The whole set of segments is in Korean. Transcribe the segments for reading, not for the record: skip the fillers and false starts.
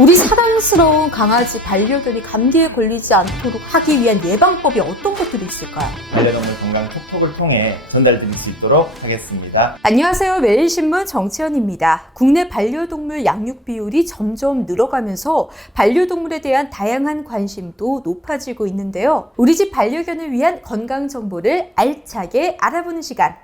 우리 사랑스러운 강아지 반려견이 감기에 걸리지 않도록 하기 위한 예방법이 어떤 것들이 있을까요? 반려동물 건강 톡톡을 통해 전달드릴 수 있도록 하겠습니다. 안녕하세요. 매일신문 정채연입니다. 국내 반려동물 양육 비율이 점점 늘어가면서 반려동물에 대한 다양한 관심도 높아지고 있는데요. 우리 집 반려견을 위한 건강 정보를 알차게 알아보는 시간,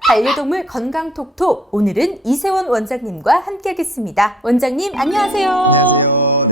반려동물 건강 톡톡. 오늘은 이세원 원장님과 함께하겠습니다. 원장님 안녕하세요. 안녕하세요.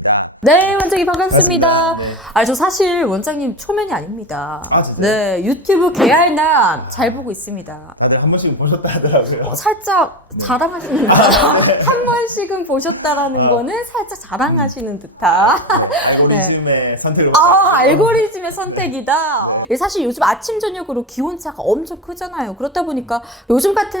네, 원장님 반갑습니다. 네. 저 사실 원장님 초면이 아닙니다. 아, 진짜요? 네, 유튜브 개알남 잘 보고 있습니다. 다들 한 번씩은 보셨다 하더라고요. 살짝 자랑하시는 듯한 한 번씩은 보셨다라는 거는 살짝 자랑하시는 듯한 알고리즘의 선택을 알고리즘의 선택이다. 사실 요즘 아침 저녁으로 기온차가 엄청 크잖아요. 그렇다 보니까 요즘 같은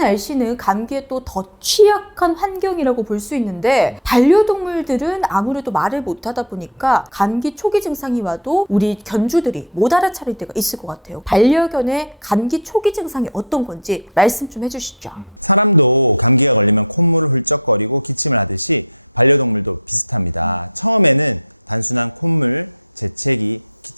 날씨는 감기에 또 더 취약한 환경이라고 볼 수 있는데, 반려동물들은 아무래도 말을 못하다 보니까 감기 초기 증상이 와도 우리 견주들이 못 알아차릴 때가 있을 것 같아요. 반려견의 감기 초기 증상이 어떤 건지 말씀 좀 해주시죠.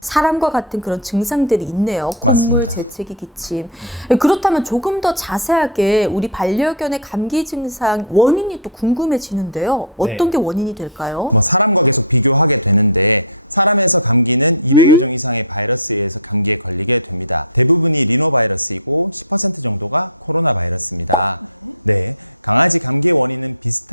사람과 같은 그런 증상들이 있네요. 콧물, 재채기, 기침. 그렇다면 조금 더 자세하게 우리 반려견의 감기 증상 원인이 또 궁금해지는데요. 어떤 게 원인이 될까요?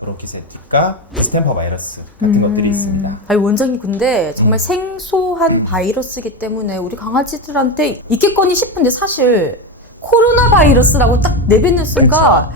브론키세틱과 디스템퍼 바이러스 같은 것들이 있습니다. 아니, 원장님 근데 정말 생소한 바이러스이기 때문에 우리 강아지들한테 있겠거니 싶은데, 사실 코로나 바이러스라고 딱 내뱉는 순간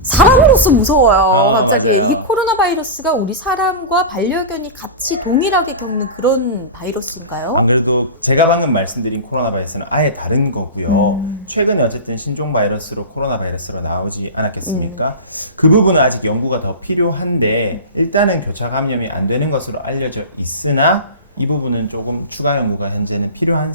사람으로서 무서워요. 갑자기. 맞아요. 이게 코로나 바이러스가 우리 사람과 반려견이 같이 동일하게 겪는 그런 바이러스인가요? 안 그래도 제가 방금 말씀드린 코로나 바이러스는 아예 다른 거고요. 최근에 어쨌든 신종 바이러스로 코로나 바이러스로 나오지 않았겠습니까? 그 부분은 아직 연구가 더 필요한데, 일단은 교차 감염이 안 되는 것으로 알려져 있으나 이 부분은 조금 추가 연구가 현재는 필요한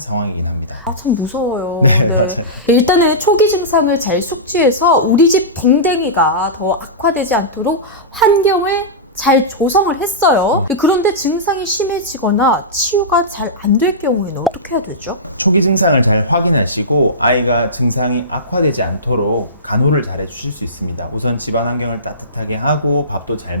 상황이긴 합니다. 참 무서워요. 네, 맞아요. 일단은 초기 증상을 잘 숙지해서 우리 집 댕댕이가 더 악화되지 않도록 환경을 잘 조성을 했어요. 그런데 증상이 심해지거나 치유가 잘 안 될 경우에는 어떻게 해야 되죠? 초기 증상을 잘 확인하시고 아이가 증상이 악화되지 않도록 간호를 잘 해주실 수 있습니다. 우선 집안 환경을 따뜻하게 하고 밥도 잘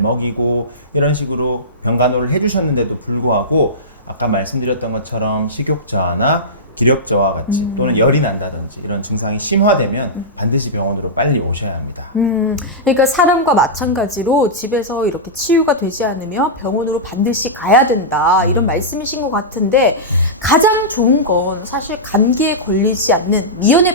먹이고 이런 식으로 병간호를 해주셨는데도 불구하고 아까 말씀드렸던 것처럼 식욕 저하나 기력 저하 같이 또는 열이 난다든지 이런 증상이 심화되면 반드시 병원으로 빨리 오셔야 합니다. 그러니까 사람과 마찬가지로 집에서 이렇게 치유가 되지 않으면 병원으로 반드시 가야 된다, 이런 말씀이신 것 같은데, 가장 좋은 건 사실 감기에 걸리지 않는 미연에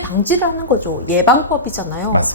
방지를 하는 거죠. 예방법이잖아요.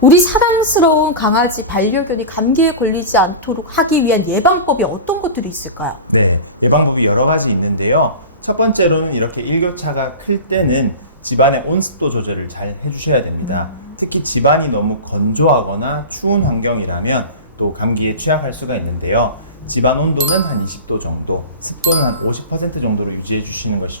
우리 사랑스러운 강아지 반려견이 감기에 걸리지 않도록 하기 위한 예방법이 어떤 것들이 있을까요? 네, 예방법이 여러 가지 있는데요. 첫 번째로는 이렇게 일교차가 클 때는 집안의 온습도 조절을 잘 해주셔야 됩니다. 특히 집안이 너무 건조하거나 추운 환경이라면 또 감기에 취약할 수가 있는데요. 집안 온도는 한 20도 정도, 습도는 한 50% 정도로 유지해 주시는 것이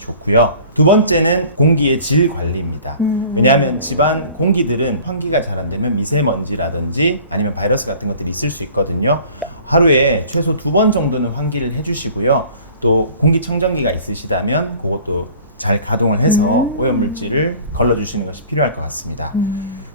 좋고요. 두 번째는 공기의 질 관리입니다. 왜냐하면 집안 공기들은 환기가 잘 안 되면 미세먼지라든지 아니면 바이러스 같은 것들이 있을 수 있거든요. 하루에 최소 2번 정도는 환기를 해주시고요. 또 공기청정기가 있으시다면 그것도 잘 가동을 해서 오염물질을 걸러주시는 것이 필요할 것 같습니다.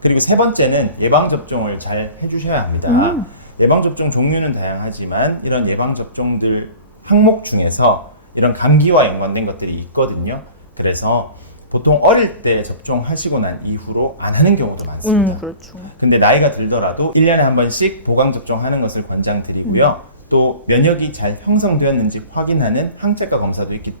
그리고 세 번째는 예방접종을 잘 해주셔야 합니다. 예방접종 종류는 다양하지만 이런 예방접종들 항목 중에서 이런 감기와 연관된 것들이 있거든요. 그래서 보통 어릴 때 접종하시고 난 이후로 안 하는 경우도 많습니다. 그렇죠. 근데 나이가 들더라도 1년에 한 번씩 보강접종하는 것을 권장드리고요. 또 면역이 잘 형성되었는지 확인하는 항체가 검사도 있기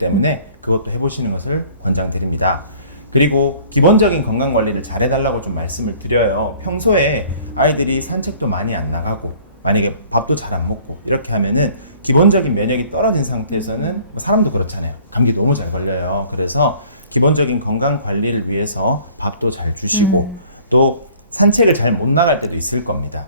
때문에 그것도 해보시는 것을 권장드립니다. 그리고 기본적인 건강관리를 잘 해달라고 좀 말씀을 드려요. 평소에 아이들이 산책도 많이 안 나가고 만약에 밥도 잘 안 먹고 이렇게 하면은 기본적인 면역이 떨어진 상태에서는 사람도 그렇잖아요. 감기 너무 잘 걸려요. 그래서 기본적인 건강 관리를 위해서 밥도 잘 주시고 또 산책을 잘 못 나갈 때도 있을 겁니다.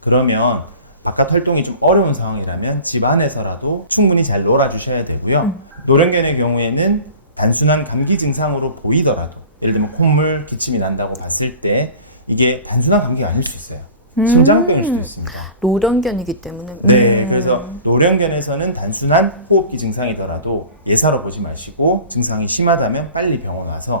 그러면 바깥 활동이 좀 어려운 상황이라면 집 안에서라도 충분히 잘 놀아주셔야 되고요. 노령견의 경우에는 단순한 감기 증상으로 보이더라도 예를 들면 콧물, 기침이 난다고 봤을 때 이게 단순한 감기가 아닐 수 있어요. 심장병일 수도 있습니다. 노령견이기 때문에. 네, 그래서 노령견에서는 단순한 호흡기 증상이더라도 예사로 보지 마시고 증상이 심하다면 빨리 병원 와서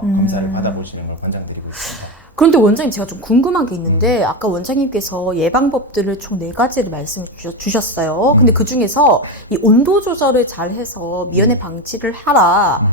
검사를 받아보시는 걸 권장드리고 있습니다. 그런데 원장님 제가 좀 궁금한 게 있는데 아까 원장님께서 예방법들을 총 4가지를 말씀해 주셨어요. 근데 그 중에서 이 온도 조절을 잘 해서 미연에 방지를 하라.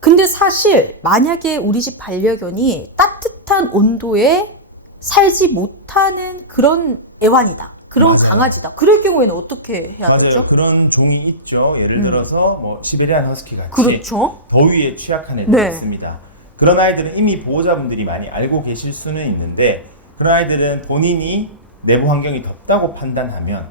근데 사실 만약에 우리 집 반려견이 따뜻한 온도에 살지 못하는 그런 애완이다. 그런 맞아요. 강아지다. 그럴 경우에는 어떻게 해야 맞아요. 되죠? 그런 종이 있죠. 예를 들어서 뭐 시베리안 허스키 같이 그렇죠. 더위에 취약한 애들이 네. 있습니다. 그런 아이들은 이미 보호자분들이 많이 알고 계실 수는 있는데 그런 아이들은 본인이 내부 환경이 덥다고 판단하면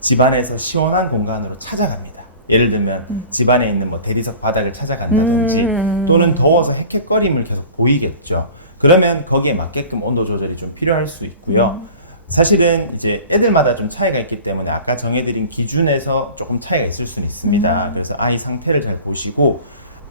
집안에서 시원한 공간으로 찾아갑니다. 예를 들면 집안에 있는 뭐 대리석 바닥을 찾아간다든지 또는 더워서 헥헥거림을 계속 보이겠죠. 그러면 거기에 맞게끔 온도 조절이 좀 필요할 수 있고요. 사실은 이제 애들마다 좀 차이가 있기 때문에 아까 정해드린 기준에서 조금 차이가 있을 수는 있습니다. 그래서 아이 상태를 잘 보시고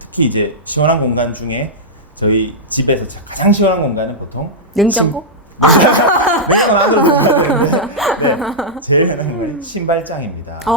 특히 이제 시원한 공간 중에 저희 집에서 가장 시원한 공간은 보통 냉장고? 냉장고는 안 들어가는데 네, 제일 흔한 건 신발장입니다. 그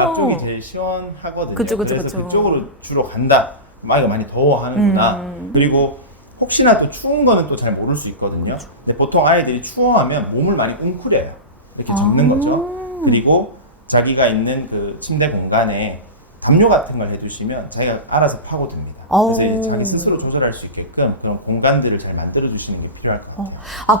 앞쪽이 제일 시원하거든요. 그쵸. 그래서 그쪽으로 주로 간다. 아이가 많이 더워하는구나. 그리고 혹시나 또 추운 거는 또 잘 모를 수 있거든요. 근데 보통 아이들이 추워하면 몸을 많이 웅크려요. 이렇게 접는 거죠. 그리고 자기가 있는 그 침대 공간에 담요 같은 걸 해두시면 자기가 알아서 파고듭니다. 그래서 자기 스스로 조절할 수 있게끔 그런 공간들을 잘 만들어주시는 게 필요할 것 같아요.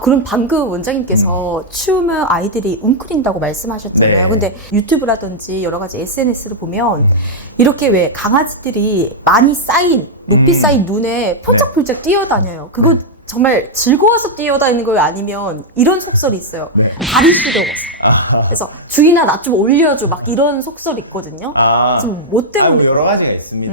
그럼 방금 원장님께서 추우면 아이들이 웅크린다고 말씀하셨잖아요. 네. 근데 유튜브라든지 여러 가지 SNS를 보면 이렇게 왜 강아지들이 많이 쌓인, 높이 쌓인 눈에 폴짝폴짝 뛰어다녀요. 그거 정말 즐거워서 뛰어다니는 거예요? 아니면 이런 속설이 있어요. 네. 다리 쓰러워서. 그래서 주인아 나 좀 올려줘. 막 이런 속설이 있거든요. 지금 뭐 때문에? 여러 가지가 있습니다.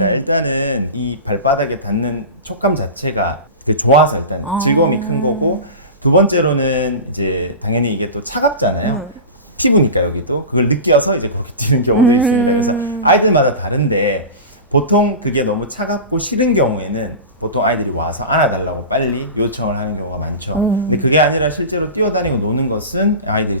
일단은 이 발바닥에 닿는 촉감 자체가 좋아서 일단 즐거움이 큰 거고 두 번째로는 이제 당연히 이게 또 차갑잖아요. 피부니까 여기도 그걸 느껴서 이제 그렇게 뛰는 경우도 있습니다. 그래서 아이들마다 다른데 보통 그게 너무 차갑고 싫은 경우에는 보통 아이들이 와서 안아달라고 빨리 요청을 하는 경우가 많죠. 근데 그게 아니라 실제로 뛰어다니고 노는 것은 아이들이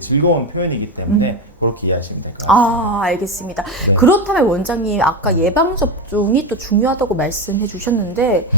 즐거운 표현이기 때문에 그렇게 이해하시면 될 것 같습니다. 알겠습니다. 네. 그렇다면 원장님 아까 예방접종이 또 중요하다고 말씀해 주셨는데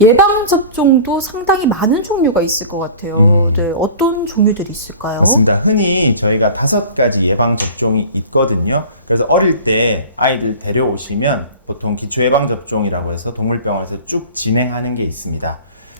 예방접종도 상당히 많은 종류가 있을 것 같아요. 네, 어떤 종류들이 있을까요? 맞습니다. 흔히 저희가 5가지 예방접종이 있거든요. 그래서 어릴 때 아이들 데려오시면 보통 기초예방접종이라고 해서 동물병원에서 쭉 진행하는 게 있습니다.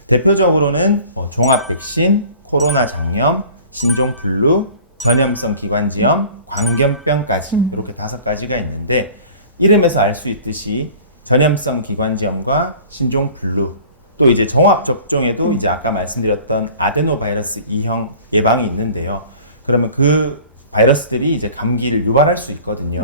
대표적으로는 종합백신, 코로나 장염, 신종플루, 전염성 기관지염, 광견병까지 이렇게 5가지가 있는데 이름에서 알 수 있듯이 전염성 기관지염과 신종플루 또 이제 종합접종에도 이제 아까 말씀드렸던 아데노바이러스 2형 예방이 있는데요. 그러면 그 바이러스들이 이제 감기를 유발할 수 있거든요.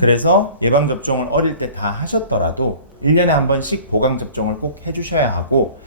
그래서 예방접종을 어릴 때 다 하셨더라도 1년에 한 번씩 보강접종을 꼭 해주셔야 하고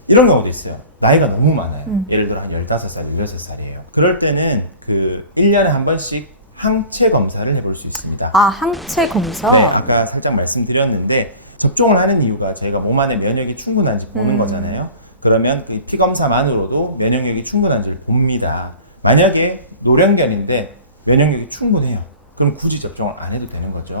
이런 경우도 있어요. 나이가 너무 많아요. 예를 들어 한 15살, 16살이에요. 그럴 때는 그 1년에 한 번씩 항체 검사를 해볼 수 있습니다. 항체 검사? 네, 아까 살짝 말씀드렸는데 접종을 하는 이유가 저희가 몸 안에 면역이 충분한지 보는 거잖아요. 그러면 그 피 검사만으로도 면역력이 충분한지를 봅니다. 만약에 노령견인데 면역력이 충분해요. 그럼 굳이 접종을 안 해도 되는 거죠.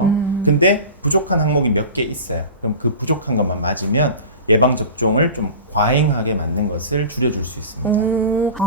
근데 부족한 항목이 몇 개 있어요. 그럼 그 부족한 것만 맞으면 예방접종을 좀 과잉하게 맞는 것을 줄여줄 수 있습니다.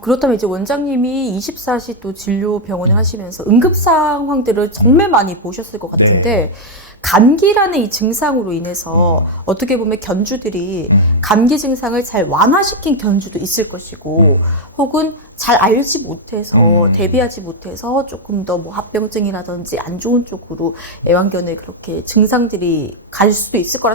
그렇다면 이제 원장님이 24시 또 진료 병원을 하시면서 응급 상황들을 정말 많이 보셨을 것 같은데 감기라는 이 증상으로 인해서 어떻게 보면 견주들이 감기 증상을 잘 완화시킨 견주도 있을 것이고 혹은 잘 알지 못해서 대비하지 못해서 조금 더 뭐 합병증이라든지 안 좋은 쪽으로 애완견을 그렇게 증상들이 갈 수도 있을 거라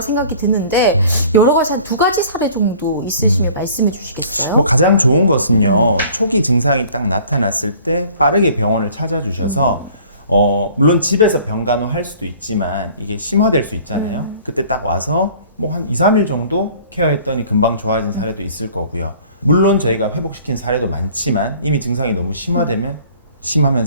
생각이 드는데 여러 가지 한 2가지 사례 정도 있으시면 말씀해 주시겠어요? 가장 좋은 것은요. 초기 증상이 딱 나타났을 때 빠르게 병원을 찾아주셔서 물론 집에서 병간호 할 수도 있지만 이게 심화될 수 있잖아요. 그때 딱 와서 뭐 한 2, 3일 정도 케어했더니 금방 좋아진 사례도 있을 거고요. 물론 저희가 회복시킨 사례도 많지만 이미 증상이 너무 심하면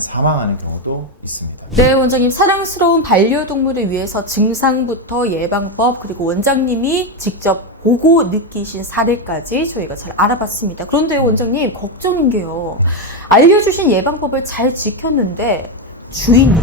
사망하는 경우도 있습니다. 네, 원장님, 사랑스러운 반려동물을 위해서 증상부터 예방법, 그리고 원장님이 직접 보고 느끼신 사례까지 저희가 잘 알아봤습니다. 그런데 원장님, 걱정인 게요. 알려주신 예방법을 잘 지켰는데 주인이,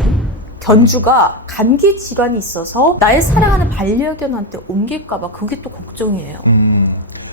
견주가 감기 질환이 있어서 나의 사랑하는 반려견한테 옮길까봐 그게 또 걱정이에요.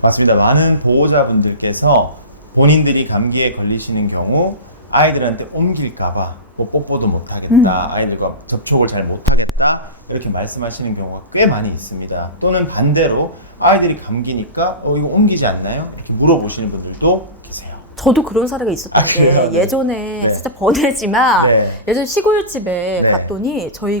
맞습니다. 많은 보호자분들께서 본인들이 감기에 걸리시는 경우 아이들한테 옮길까봐 뭐 뽀뽀도 못하겠다, 아이들과 접촉을 잘 못하겠다 이렇게 말씀하시는 경우가 꽤 많이 있습니다. 또는 반대로 아이들이 감기니까 이거 옮기지 않나요? 이렇게 물어보시는 분들도 계세요. 저도 그런 사례가 있었던 게 그래요? 예전에 네. 진짜 번외지만 네. 예전 시골집에 네. 갔더니 저희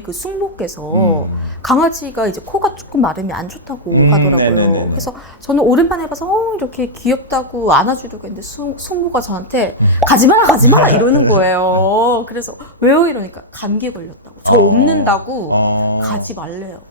그 숙모께서 강아지가 이제 코가 조금 마름이 안 좋다고 하더라고요. 네네네네. 그래서 저는 오랜만에 봐서 이렇게 귀엽다고 안아주려고 했는데 숙모가 저한테 가지 마라 이러는 거예요. 그래서 왜요? 이러니까 감기 걸렸다고. 저 옮는다고 가지 말래요.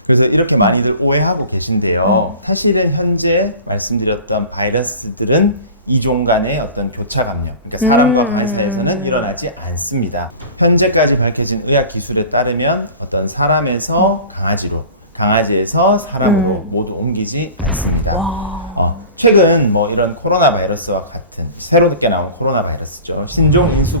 그래서 이렇게 많이들 오해하고 계신데요. 사실은 현재 말씀드렸던 바이러스들은 이종 간의 어떤 교차 감염, 그러니까 사람과 강아지 사이에서는 일어나지 않습니다. 현재까지 밝혀진 의학 기술에 따르면 어떤 사람에서 강아지로, 강아지에서 사람으로 모두 옮기지 않습니다. 최근 뭐 이런 코로나 바이러스와 같은 새롭게 나온 코로나 바이러스죠. 신종 인수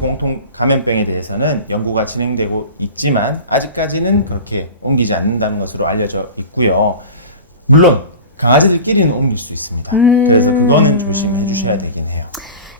공통 감염병에 대해서는 연구가 진행되고 있지만 아직까지는 그렇게 옮기지 않는다는 것으로 알려져 있고요. 물론 강아지들끼리는 옮길 수 있습니다. 그래서 그거는 조심해 주셔야 되긴 해요.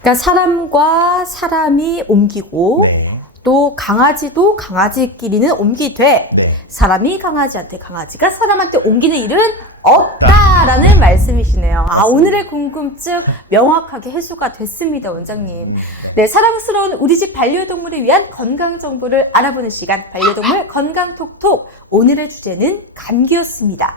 그러니까 사람과 사람이 옮기고 네. 또 강아지도 강아지끼리는 옮기되 네. 사람이 강아지한테, 강아지가 사람한테 옮기는 일은 없다라는 말씀이시네요. 오늘의 궁금증 명확하게 해소가 됐습니다, 원장님. 네, 사랑스러운 우리 집 반려동물을 위한 건강 정보를 알아보는 시간, 반려동물 건강톡톡. 오늘의 주제는 감기였습니다.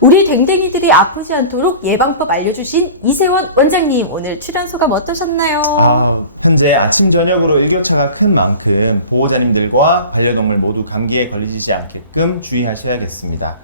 우리 댕댕이들이 아프지 않도록 예방법 알려주신 이세원 원장님, 오늘 출연 소감 어떠셨나요? 현재 아침 저녁으로 일교차가 큰 만큼 보호자님들과 반려동물 모두 감기에 걸리지 않게끔 주의하셔야겠습니다.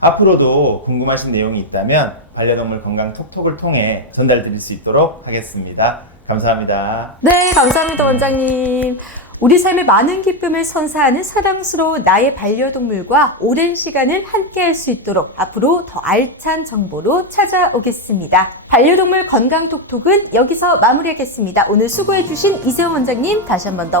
앞으로도 궁금하신 내용이 있다면 반려동물 건강 톡톡을 통해 전달드릴 수 있도록 하겠습니다. 감사합니다. 네, 감사합니다, 원장님. 우리 삶의 많은 기쁨을 선사하는 사랑스러운 나의 반려동물과 오랜 시간을 함께할 수 있도록 앞으로 더 알찬 정보로 찾아오겠습니다. 반려동물 건강톡톡은 여기서 마무리하겠습니다. 오늘 수고해주신 이세원 원장님 다시 한 번 더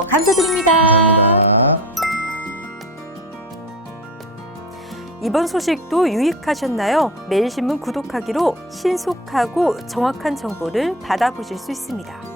감사드립니다. 이번 소식도 유익하셨나요? 매일신문 구독하기로 신속하고 정확한 정보를 받아보실 수 있습니다.